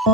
Ek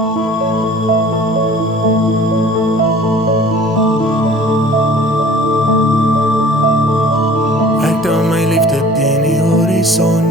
dra my liefde teen die horizon,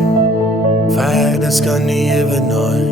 verdes kan nie ewenaar.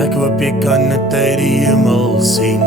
Ek hoop jy kan dit uit die hemel sien,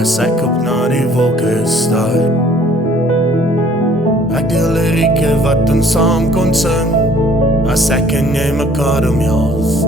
as ek op na die wolke staar. Ek deel lirieke wat ons saam kon sing, as ek en jy mekaar omhels.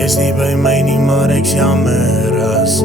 Jy's nie by my nie, maar ek's jammer as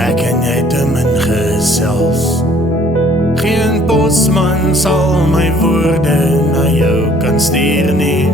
ek en jy te min gesels. Geen posman sal my woorde na jou kan stuur nie,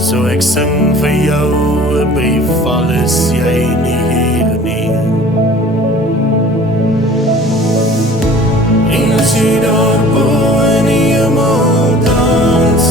so ek sing vir jou 'n brief al is jy nie hier nie. En as jy daar bo in die hemel dans,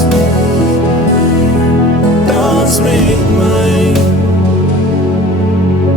dans met my,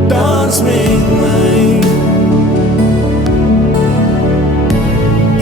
dans met my.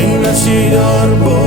En as jy daar bo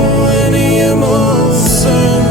in die hemel sing,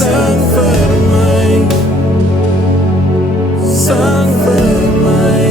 sing vir my, sing vir my.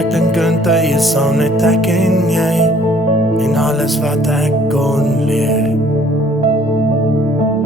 Ek dink aan tye saam net ek en jy, en alles wat ek kon leer.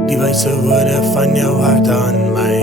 Die wyse woorde van jou hart aan my,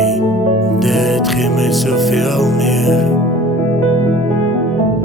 dit gee my soveel meer.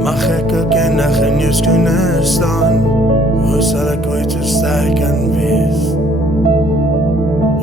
Mag ek ook eendag in jou skoene staan, hoe sal ek ooit so sterk kan wees?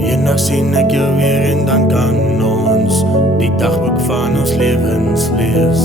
Eendag sien ek jou weer en dan kan ons die dagboek van ons lewens lees.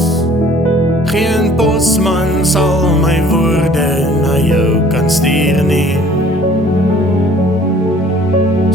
Geen posman sal my woorde na jou kan stuur nie,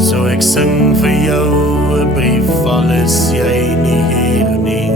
so ek sing vir jou 'n brief al is jy nie hier nie.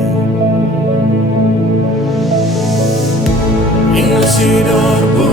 En as jy daar bo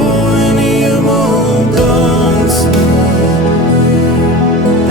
in die hemel dans,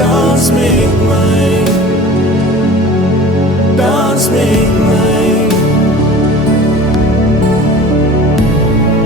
dans met my, dans met my.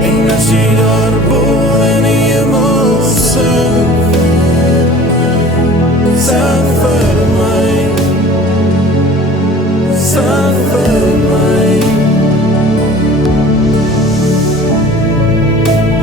En as jy daar bo in die hemel sing, sing vir my, sing vir my.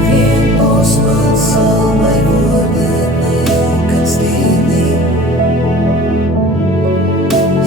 Geen posman sal my woorde na jou kan stuur nie,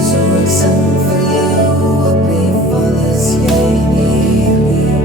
so ek sing vir jou 'n brief al is jy nie hier nie.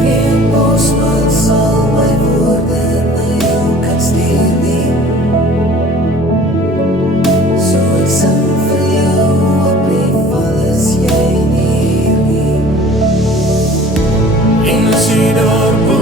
Geen posman sal my woorde na jou kan stuur nie, so ek sing vir jou 'n brief al is jy nie hier nie. En as jy daar bo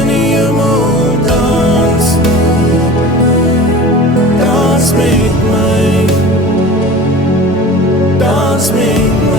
in die hemel dans, dans met my, dans met my.